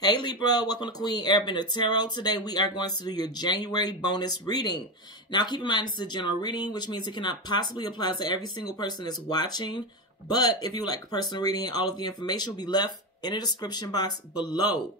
Hey Libra, welcome to Queen Airbender Tarot. Today we are going to do your January bonus reading. Now keep in mind this is a general reading, which means it cannot possibly apply to every single person that's watching. But if you would like a personal reading, all of the information will be left in the description box below.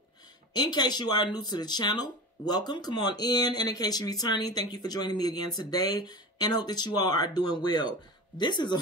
In case you are new to the channel, welcome, come on in. And in case you're returning, thank you for joining me again today and hope that you all are doing well. This is a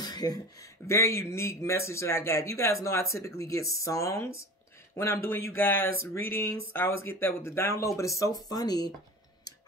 very unique message that I got. You guys know I typically get songs when I'm doing you guys readings. I always get that with the download, but it's so funny.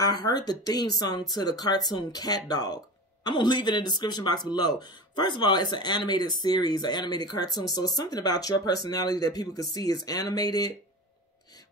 I heard the theme song to the cartoon Cat Dog. I'm going to leave it in the description box below. First of all, it's an animated series, an animated cartoon. So it's something about your personality that people can see is animated.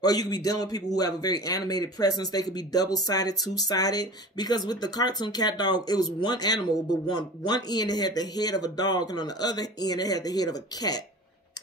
Or you could be dealing with people who have a very animated presence. They could be double-sided, two-sided. Because with the cartoon Cat Dog, it was one animal, but one end it had the head of a dog, and on the other end it had the head of a cat.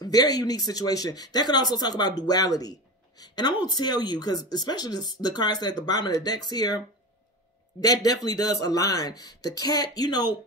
Very unique situation. That could also talk about duality. And I'm going to tell you, because especially the cards that at the bottom of the decks here, that definitely does align. The cat, you know,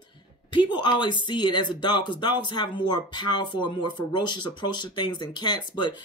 people always see it as a dog because dogs have a more powerful and more ferocious approach to things than cats. But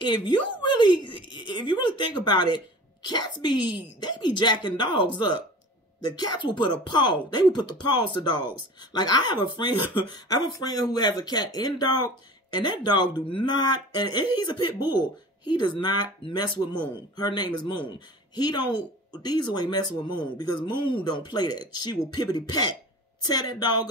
if you really think about it, cats they be jacking dogs up. The cats will put a paw. They will put the paws to dogs. Like I have a friend who has a cat and dog. And that dog do not, and he's a pit bull. He does not mess with Moon. Her name is Moon. Diesel ain't messing with Moon because Moon don't play that. She will pippity pat, tear that dog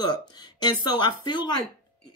up. And so I feel like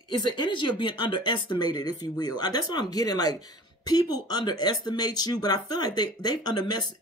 it's an energy of being underestimated, if you will. That's what I'm getting. Like people underestimate you, but I feel like they've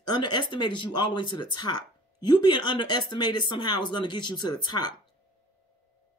underestimated you all the way to the top. You being underestimated somehow is going to get you to the top.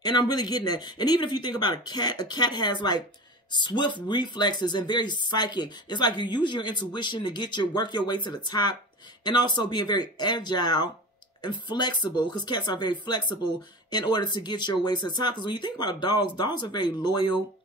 And I'm really getting that. And even if you think about a cat has like swift reflexes and very psychic. It's like you use your intuition to work your way to the top, and also being very agile and flexible, because cats are very flexible in order to get your way to the top. Because when you think about dogs are very loyal,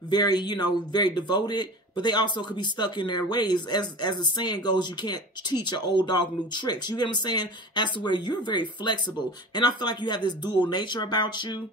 very, very devoted, but they also could be stuck in their ways. As the saying goes, you can't teach an old dog new tricks. You get what I'm saying? As to where you're very flexible. And I feel like you have this dual nature about you.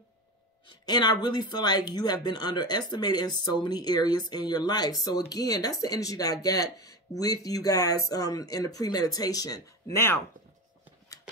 And I really feel like you have been underestimated in so many areas in your life. So again, that's the energy that I got with you guys in the premeditation. Now,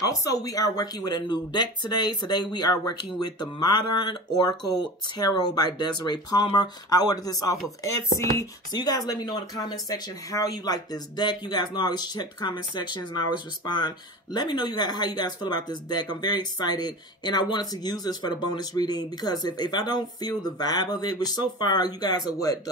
also, we are working with a new deck today. Today, we are working with the Modern Oracle Tarot by Desiree Palmer. I ordered this off of Etsy. So you guys let me know in the comment section how you like this deck. You guys know I always check the comment sections and I always respond. Let me know how you guys feel about this deck. I'm very excited. And I wanted to use this for the bonus reading because if I don't feel the vibe of it, which so far you guys are what?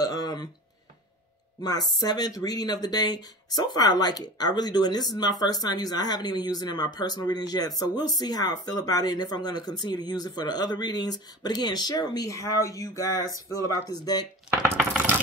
My 7th reading of the day. So far, I like it. I really do. And this is my first time using it. I haven't even used it in my personal readings yet. So we'll see how I feel about it and if I'm going to continue to use it for the other readings. But again, share with me how you guys feel about this deck.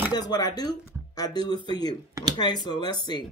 Because what I do it for you. Okay, so let's see.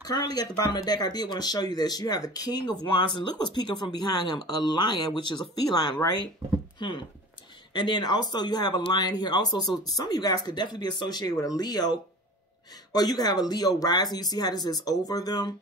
Currently at the bottom of the deck, I did want to show you this. You have the King of Wands. And look what's peeking from behind him. A lion, which is a feline, right? And then also you have a lion here also. So some of you guys could definitely be associated with a Leo. Or you can have a Leo rising. You see how this is over them?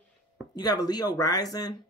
You have a Leo rising.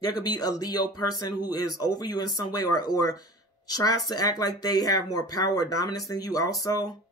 There could be a Leo person who is over you in some way or tries to act like they have more power or dominance than you also.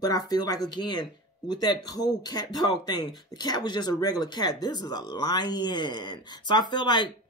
But I feel like, again, with that whole cat dog thing, the cat was just a regular cat. This is a lion. So I feel like,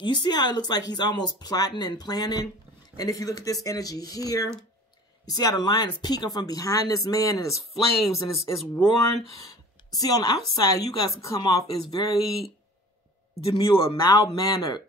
you see how it looks like he's almost plotting and planning? And if you look at this energy here, you see how the lion is peeking from behind this man and it's flames and it's roaring. See, on the outside, you guys can come off as very demure, mild-mannered.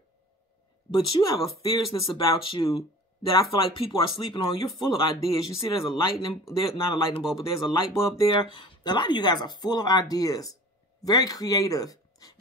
But you have a fierceness about you that I feel like people are sleeping on. You're full of ideas. You see there's a lightning, not a lightning bulb, but there's a light bulb there. A lot of you guys are full of ideas. Very creative.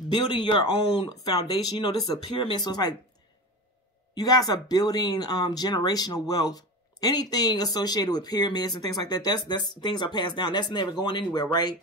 Building your own foundation. You know, this is a pyramid, so it's like you guys are building generational wealth. Anything associated with pyramids and things like that, that's things are passed down. That's never going anywhere, right?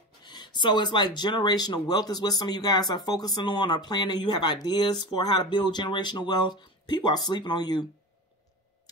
So it's like generational wealth is what some of you guys are focusing on or planning. You have ideas for how to build generational wealth. People are sleeping on you.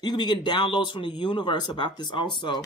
You can be getting downloads from the universe about this also.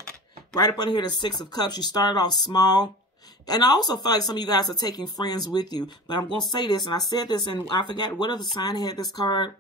Right up under here, the 6 of Cups. You started off small. And I also feel like some of you guys are taking friends with you. But I'm going to say this, and I said this, and I forgot what other sign had this card.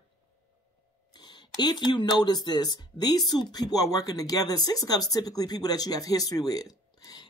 If you notice this, these two people are working together. 6 of Cups, typically people that you have history with.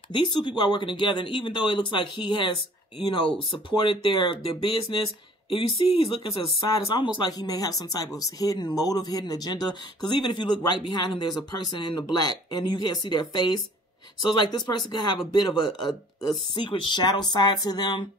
These two people are working together, and even though it looks like he has, you know, supported their business, if you see he's looking to the side, it's almost like he may have some type of hidden motive, hidden agenda. Because even if you look right behind him, there's a person in the black, and you can't see their face. So it's like this person could have a bit of a secret shadow side to them.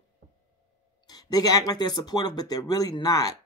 They can act like they're supportive, but they're really not.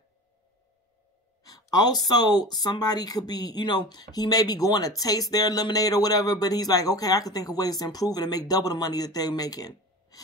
Also, somebody could be, you know, he may be going to taste their lemonade or whatever, but he's like, okay, I could think of ways to improve it and make double the money that they're making.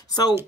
So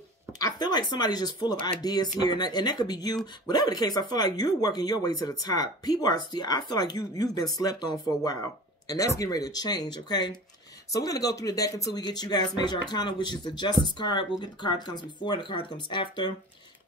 I feel like somebody's just full of ideas here, and that could be you. Whatever the case, I feel like you're working your way to the top. People are still, I feel like you've been slept on for a while, and that's getting ready to change, okay? So we're going to go through the deck until we get you guys Major Arcana, which is the Justice card. We'll get the card that comes before and the card that comes after.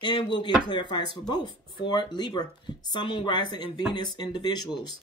And we'll get clarifiers for both for Libra, Sun, Moon, Rising, and Venus individuals.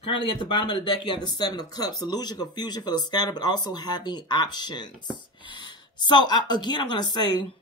Currently at the bottom of the deck, you have the Seven of Cups. Illusion, confusion for the scattered, but also having options. So, again, I'm going to say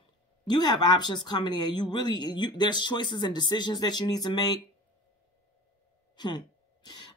you have options coming in. There's choices and decisions that you need to make.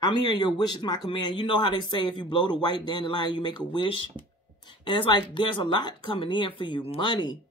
I'm hearing your wish is my command. You know how they say if you blow the white dandelion, you make a wish. And it's like there's a lot coming in for you. Money,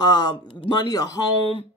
a home,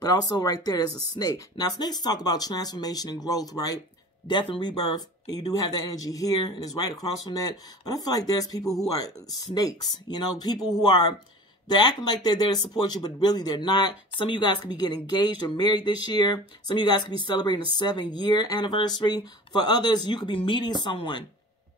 but also right there's a snake. Now, snakes talk about transformation and growth, right? Death and rebirth. And you do have that energy here, and it's right across from that. But I feel like there's people who are snakes, you know, people who are, they're acting like they're there to support you, but really they're not. Some of you guys could be getting engaged or married this year. Some of you guys could be celebrating a 7-year anniversary. For others, you could be meeting someone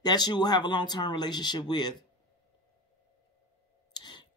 that you will have a long-term relationship with.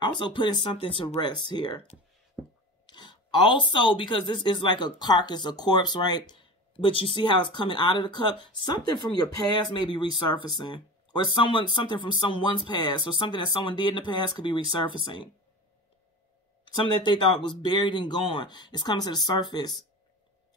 Also putting something to rest here. Also, because this is like a carcass, a corpse, right? But you see how it's coming out of the cup. Something from your past may be resurfacing. Or something from someone's past. Or something that someone did in the past could be resurfacing. Something that they thought was buried and gone. It's coming to the surface.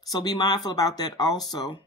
So be mindful about that also.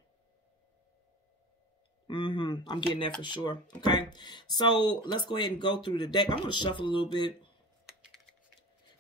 I'm getting that for sure. Okay. So let's go ahead and go through the deck. I'm going to shuffle a little bit.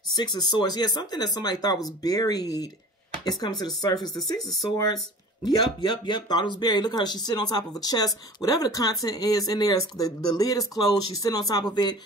Six of Swords. Yeah, something that somebody thought was buried is coming to the surface. The Six of Swords. Yep. Thought it was buried. Look at her. She's sitting on top of a chest. Whatever the content is in there, the lid is closed. She's sitting on top of it.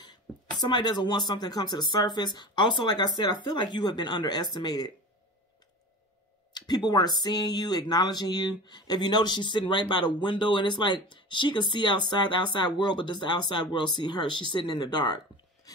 Somebody doesn't want something to come to the surface. Also, like I said, I feel like you have been underestimated. People weren't seeing you, acknowledging you. If you notice, she's sitting right by the window, and it's like she can see outside the outside world, but does the outside world see her? She's sitting in the dark.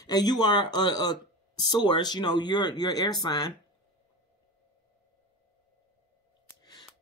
And you are a source, you know, you're air sign.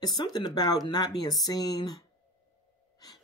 It's something about not being seen.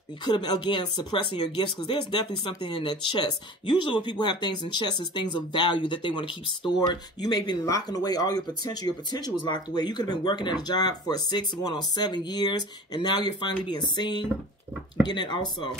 You could have been, again, suppressing your gifts, because there's definitely something in that chest. Usually when people have things in chests, it's things of value that they want to keep stored. You may be locking away all your potential. Your potential was locked away. You could have been working at a job for 6 going on 7 years, and now you're finally being seen. Getting it also.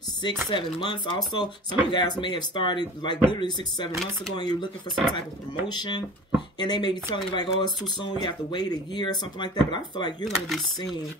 6, 7 months. Also, some of you guys may have started like literally 6, 7 months ago, and you're looking for some type of promotion. And they may be telling you like, oh, it's too soon. You have to wait a year or something like that. But I feel like you're going to be seen.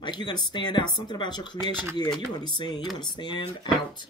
Like you're going to stand out. Something about your creation. Yeah, you're going to be seen. You're going to stand out.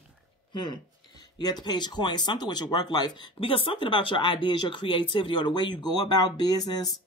You have the Page of Coins. Something with your work life. Because something about your ideas, your creativity, or the way you go about business.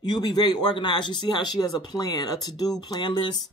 You'll be very organized. You see how she has a plan, a to-do plan list.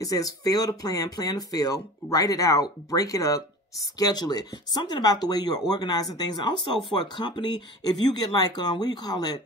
It says, fail to plan, plan to fail, write it out, break it up, schedule it. Something about the way you're organizing things. And also for a company, if you get like, what do you call it?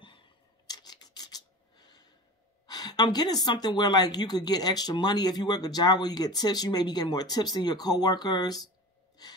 I'm getting something where like you could get extra money. If you work a job where you get tips, you may be getting more tips than your coworkers.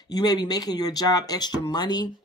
You may be making your job extra money.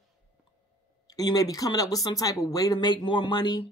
You may be coming up with some type of way to make more money.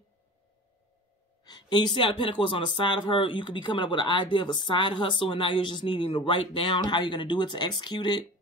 And you see how the pentacle is on the side of her. You could be coming up with an idea of a side hustle, and now you're just needing to write down how you're going to do it to execute it.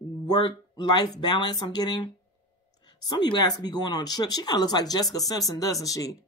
Work-life balance, I'm getting. Some of you guys could be going on a trip. She kind of looks like Jessica Simpson, doesn't she?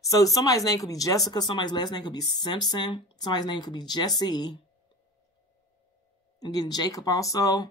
So somebody's name could be Jessica. Somebody's last name could be Simpson. Somebody's name could be Jesse. I'm getting Jacob also.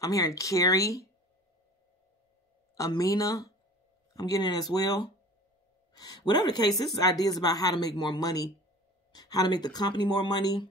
I'm hearing Carrie. Amina. I'm getting it as well. Whatever the case, this is ideas about how to make more money. How to make the company more money.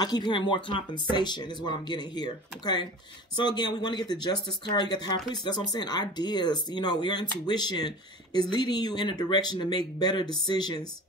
I keep hearing more compensation is what I'm getting here. Okay. So again, we want to get the Justice card. You got the High Priestess. That's what I'm saying. Ideas, you know, your intuition is leading you in a direction to make better decisions.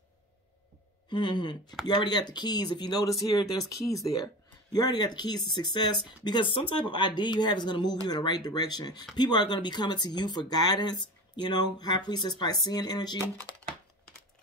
You already got the keys. If you notice here, there's keys there. You already got the keys to success because some type of idea you have is going to move you in the right direction. People are going to be coming to you for guidance. You know, High Priestess, Piscean energy.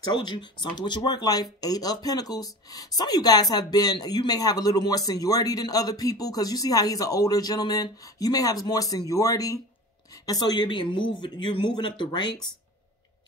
Told you, something with your work life. 8 of Pentacles. Some of you guys have been, you may have a little more seniority than other people because you see how he's an older gentleman. You may have more seniority. And so you're being moved, you're moving up the ranks.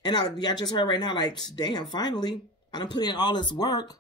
And I just heard right now, like, damn, finally, I done put in all this work.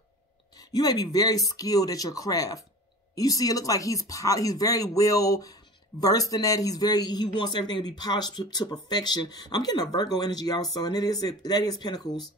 You may be very skilled at your craft. You see, it looks like he's very well versed in that. He wants everything to be polished to perfection. I'm getting a Virgo energy also, and that is Pentacles.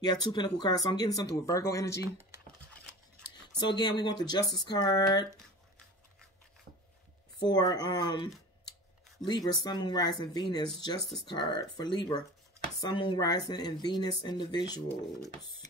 You have 2 Pentacle cards, so I'm getting something with Virgo energy. So again, we want the Justice card for Libra, Sun, Moon, Rising, Venus. Justice card for Libra, Sun, Moon, Rising, and Venus individuals.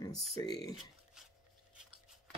Let's see.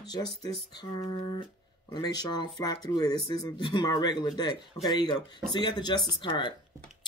Justice card. I want to make sure I don't fly through it. This isn't my regular deck. Okay, there you go. So you got the Justice card.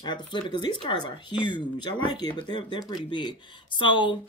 I have to flip it because these cards are huge. I like it, but they're pretty big. So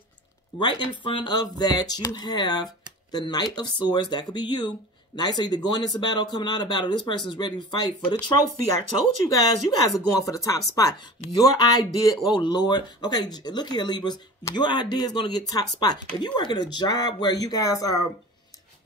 right in front of that, you have the Knight of Swords. That could be you. Knights are either going into battle or coming out of battle. This person's ready to fight for the trophy. I told you guys are going for the top spot. Your idea, oh Lord. Okay, look here, Libras. Your idea is going to get top spot. If you work at a job where you guys are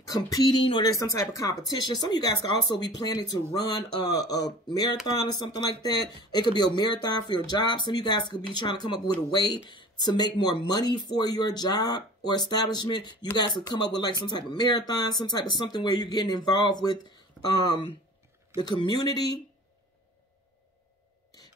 competing or there's some type of competition, some of you guys could also be planning to run a marathon or something like that. It could be a marathon for your job. Some of you guys could be trying to come up with a way to make more money for your job or establishment. You guys could come up with like some type of marathon, some type of something where you're getting involved with the community.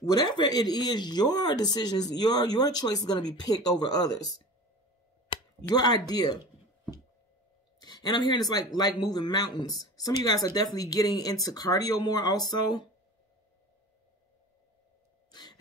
Whatever it is, your decisions, your choice is going to be picked over others. Your idea. And I'm hearing it's like moving mountains. Some of you guys are definitely getting into cardio more also.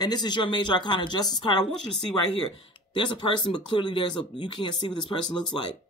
And this is your Major Arcana Justice card. I want you to see right here. There's a person, but clearly you can't see what this person looks like.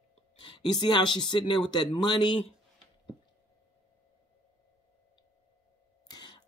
You see how she's sitting there with that money.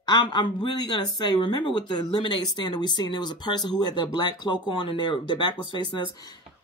I'm really going to say, remember with the lemonade stand that we seen, there was a person who had their black cloak on and their back was facing us.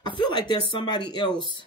I feel like there's somebody else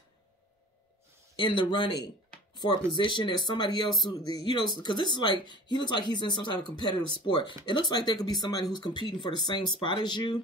in the running for a position. There's somebody else who, you know, because this is like, he looks like he's in some type of competitive sport. It looks like there could be somebody who's competing for the same spot as you.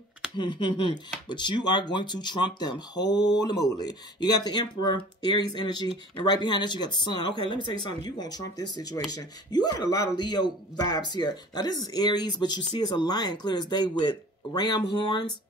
But you are going to trump them. Holy moly. You got the Emperor, Aries energy, and right behind that you got the Sun. Okay, let me tell you something. You're going to trump this situation. You had a lot of Leo vibes here. Now, this is Aries, but you see it's a lion clear as day with ram horns.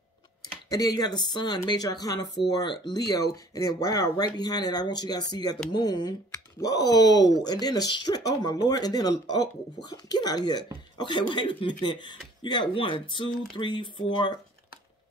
And then you have the Sun, Major Arcana for Leo. And then, wow, right behind it, I want you guys to see you got the Moon. Whoa. And then the strength. Oh, my Lord. And then, oh, get out of here. Okay, wait a minute. You got 1, 2, 3, 4.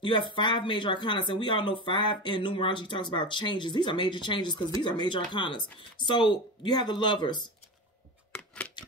You have 5 Major Arcanas. And we all know 5 in numerology talks about changes. These are major changes because these are Major Arcanas. So you have the Lovers,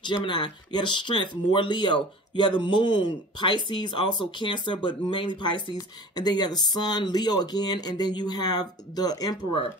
Gemini. You have the Strength, more Leo. You have the Moon, Pisces, also Cancer, but mainly Pisces. And then you have the Sun, Leo again. And then you have the Emperor.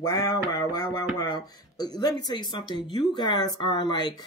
Wow, wow, wow, wow, wow. Let me tell you something. You guys are like,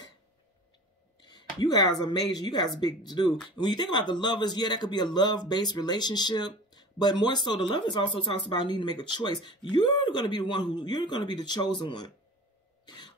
you guys are major. You guys are big to do. And when you think about the Lovers, yeah, that could be a love-based relationship. But more so, the Lovers also talks about needing to make a choice. You're going to be the one who, you're going to be the chosen one.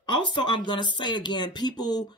Also, I'm going to say again, people,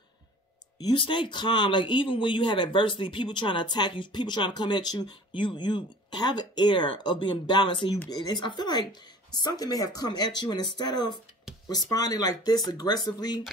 you stay calm. Like, even when you have adversity, people trying to attack you, people trying to come at you, you have an air of being balanced. And I feel like something may have come at you, and instead of responding like this aggressively,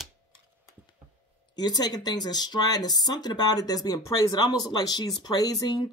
you're taking things in stride, and there's something about it that's being praised. It almost looks like she's praising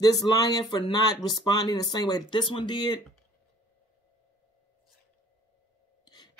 this lion for not responding the same way that this one did.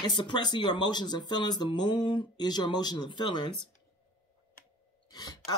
And suppressing your emotions and feelings. The Moon is your emotions and feelings.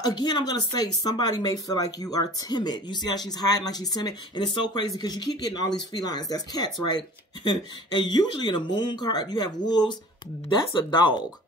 Again, I'm going to say somebody may feel like you are timid. You see how she's hiding like she's timid? And it's so crazy because you keep getting all these felines. That's cats, right? And usually in a Moon card, you have wolves. That's a dog.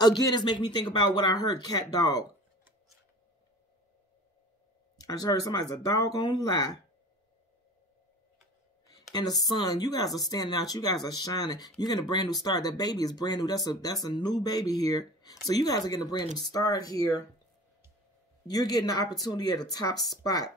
Again, it's making me think about what I heard, cat, dog. I just heard somebody's a doggone lie. And the sun, you guys are standing out. You guys are shining. You're getting a brand new start. That baby is brand new. That's a new baby here. So you guys are getting a brand new start here. You're getting the opportunity at a top spot.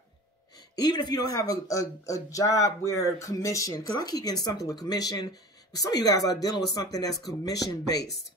Even if you don't have a job where commission, because I keep getting something with commission. Some of you guys are dealing with something that's commission based.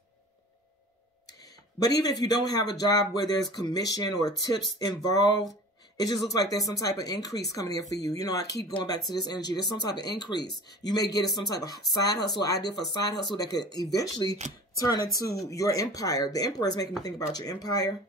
But even if you don't have a job where there's commission or tips involved, it just looks like there's some type of increase coming in for you. You know, I keep going back to this energy. There's some type of increase. You may get some type of side hustle, idea for a side hustle that could eventually turn into your empire. The Emperor is making me think about your empire.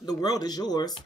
The world is yours.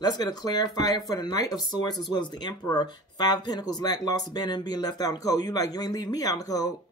Let's get a clarifier for the Knight of Swords as well as the Emperor. 5 of Pentacles, lack, loss, abandonment, being left out in the cold. You like, you ain't leaving me out in the cold.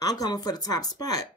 I'm coming for the top spot.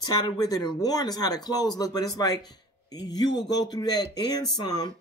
Tattered, withered, and worn is how the clothes look, but it's like you will go through that and some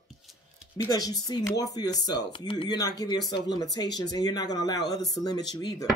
because you see more for yourself. You're not giving yourself limitations, and you're not going to allow others to limit you either.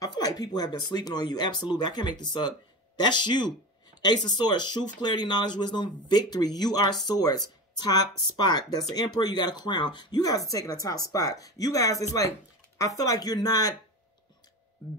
I feel like people have been sleeping on you. Absolutely. I can't make this up. That's you. Ace of Swords, truth, clarity, knowledge, wisdom, victory. You are swords. Top spot. That's the Emperor. You got a crown. You guys are taking a top spot. You guys, it's like, I feel like you're not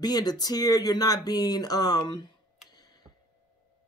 being deterred. You're not being,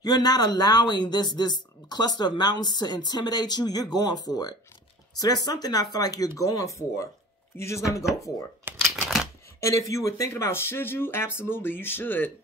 you're not allowing this cluster of mountains to intimidate you. You're going for it. So there's something I feel like you're going for. You're just going to go for it. And if you were thinking about should you, absolutely, you should.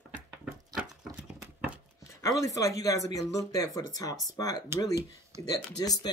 I really feel like you guys are being looked at for the top spot. Really, it's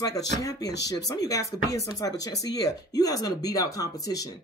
like a championship. Some of you guys could be in some type of champ. See, yeah, you guys are going to beat out competition.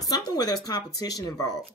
Something where there's competition involved.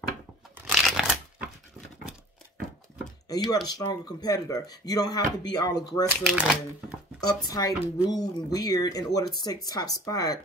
And you are the stronger competitor. You don't have to be all aggressive and uptight and rude and weird in order to take the top spot.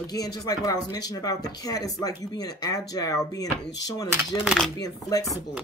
Again, just like what I was mentioning about the cat, it's like you being agile, showing agility, being flexible.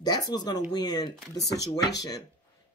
That's what's going to win the situation.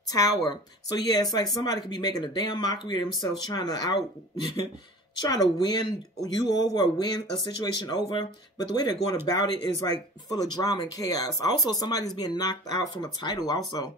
Tower. So yeah, it's like somebody could be making a damn mockery of themselves, trying to win you over or win a situation over. But the way they're going about it is like full of drama and chaos. Also, somebody's being knocked out from a title also.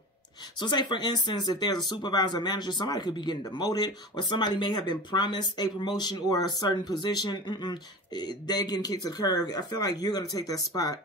So say, for instance, if there's a supervisor or manager, somebody could be getting demoted, or somebody may have been promised a promotion or a certain position. They're getting kicked to the curb. I feel like you're going to take that spot.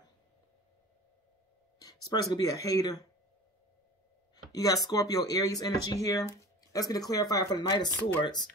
This person could be a hater. You got Scorpio, Aries energy here. Let's get a clarifier for the Knight of Swords.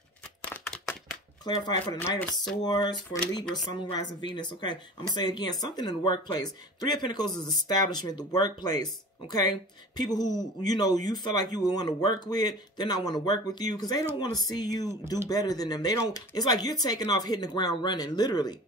Clarify for the Knight of Swords for Libra, Sun, Moon, Rising, Venus. Okay, I'm going to say again, something in the workplace. 3 of Pentacles is establishment, the workplace. Okay, people who, you know, you feel like you would want to work with, they're not want to work with you because they don't want to see you do better than them. They don't, it's like you're taking off, hitting the ground running, literally.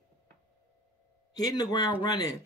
Hitting the ground running.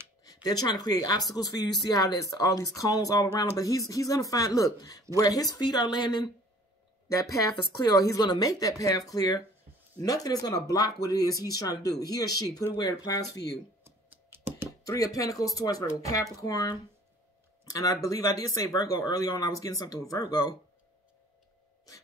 They're trying to create obstacles for you. You see how there's all these cones all around him, but he's going to find, look, where his feet are landing, that path is clear, or he's going to make that path clear. Nothing is going to block what it is he's trying to do. He or she, put it where it applies for you. 3 of Pentacles, Taurus, Virgo, Capricorn. And I believe I did say Virgo earlier on. I was getting something with Virgo.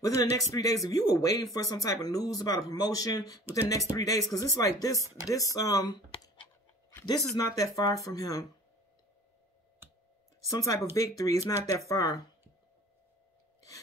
Within the next 3 days, if you were waiting for some type of news about a promotion, within the next 3 days, because it's like this is not that far from him. Some type of victory is not that far.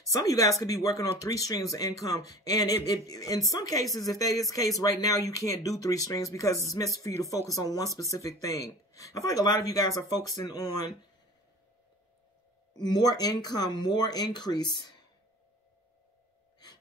Some of you guys could be working on 3 streams of income. And in some cases, if that is the case, right now you can't do 3 streams because it's meant for you to focus on one specific thing. I feel like a lot of you guys are focusing on more income, more increase.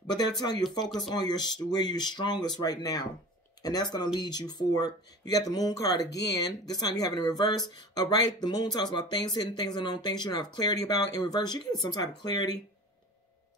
But they're telling you to focus on where you're strongest right now. And that's going to lead you forward. You got the Moon card again. This time you have it in reverse. Right, the Moon talks about things, hidden things, unknown things you don't have clarity about. In reverse, you get some type of clarity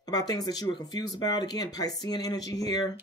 about things that you were confused about. Again, Piscean energy here.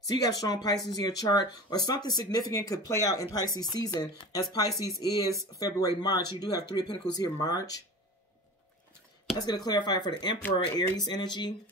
So you got strong Pisces in your chart, or something significant could play out in Pisces season. As Pisces is February, March, you do have 3 of Pentacles here, March. Let's get a clarifier for the Emperor, Aries energy.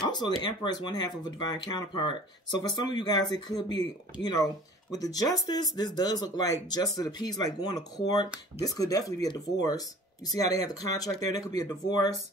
Also, the Emperor is 1/2 of a divine counterpart. So for some of you guys, it could be, you know, with the Justice, this does look like justice of the peace, like going to court. This could definitely be a divorce. You see how they have the contract there? There could be a divorce.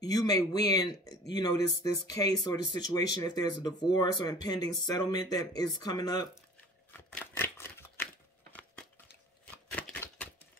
You may win, you know, this case or this situation if there's a divorce or impending settlement that is coming up.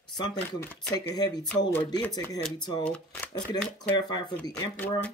Something could take a heavy toll or did take a heavy toll. Let's get a clarifier for the Emperor.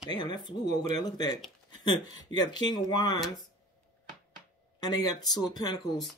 Damn, that flew over there. Look at that. You got the King of Wands. And then you got the Two of Pentacles.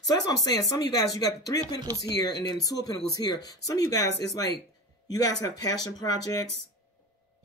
So that's what I'm saying. Some of you guys, you got the Three of Pentacles here and then Two of Pentacles here. Some of you guys, it's like you guys have passion projects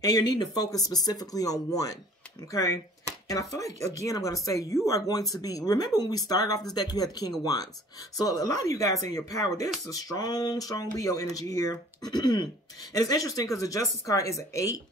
and you're needing to focus specifically on one. Okay? And I feel like, again, I'm going to say you are going to be... Remember when we started off this deck, you had the King of Wands. So a lot of you guys in your power, there's a strong, strong Leo energy here. And it's interesting because the Justice card is an 8.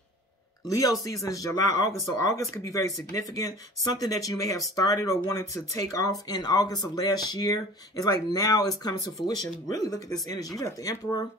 Leo season is July, August. So August could be very significant. Something that you may have started or wanted to take off in August of last year. It's like now it's coming to fruition. Really look at this energy. You got the Emperor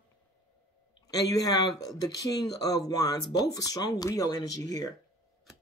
and you have the King of Wands. Both strong Leo energy here.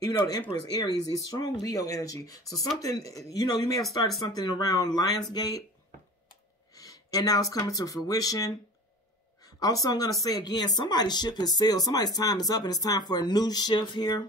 Even though the Emperor is Aries, it's strong Leo energy. So something, you know, you may have started something around Lionsgate. And now it's coming to fruition. Also, I'm going to say again, somebody's ship has sailed. Somebody's time is up and it's time for a new shift here.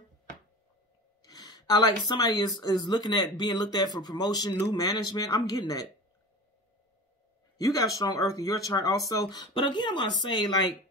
I like somebody is looking at being looked at for promotion, new management. I'm getting that. You got strong earth in your chart also. But again, I'm going to say like,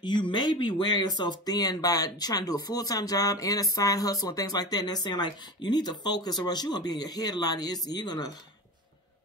you may be wearing yourself thin by trying to do a full-time job and a side hustle and things like that. And they're saying like, you need to focus or else you're going to be in your head a lot. You're going to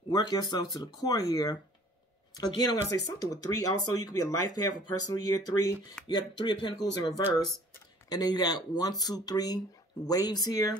work yourself to the core here. Again, I'm going to say something with 3. Also, you could be a life path for personal year 3. You got the 3 of Pentacles in reverse. And then you got 1, 2, 3 waves here.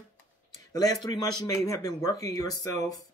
The last 3 months, you may have been working yourself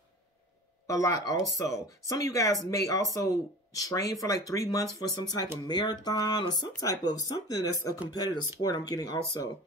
a lot also. Some of you guys may also train for like 3 months for some type of marathon or some type of something that's a competitive sport I'm getting also.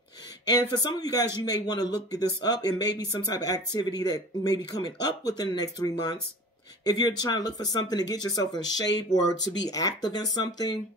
And for some of you guys, you may want to look this up. It may be some type of activity that may be coming up within the next 3 months. If you're trying to look for something to get yourself in shape or to be active in something,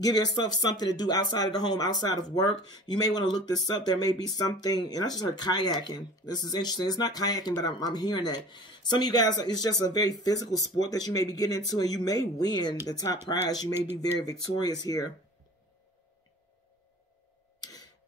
give yourself something to do outside of the home, outside of work, you may want to look this up. There may be something, and I just heard kayaking. This is interesting. It's not kayaking, but I'm hearing that. Some of you guys, it's just a very physical sport that you may be getting into, and you may win the top prize. You may be very victorious here.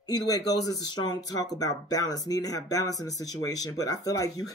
Either way it goes, it's a strong talk about balance, needing to have balance in the situation. But I feel like you,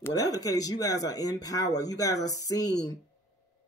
whatever the case, you guys are in power. You guys are seen,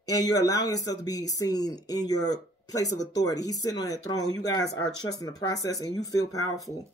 and you're allowing yourself to be seen in your place of authority. He's sitting on that throne. You guys are trusting the process, and you feel powerful.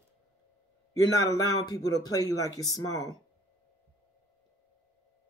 You're not allowing people to play you like you're small.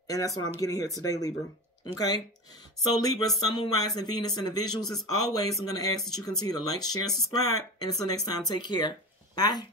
And that's what I'm getting here today, Libra. Okay? So, Libra, Sun, Moon, Rising, Venus, and the visuals. As always, I'm going to ask that you continue to like, share, and subscribe. And until next time, take care. Bye.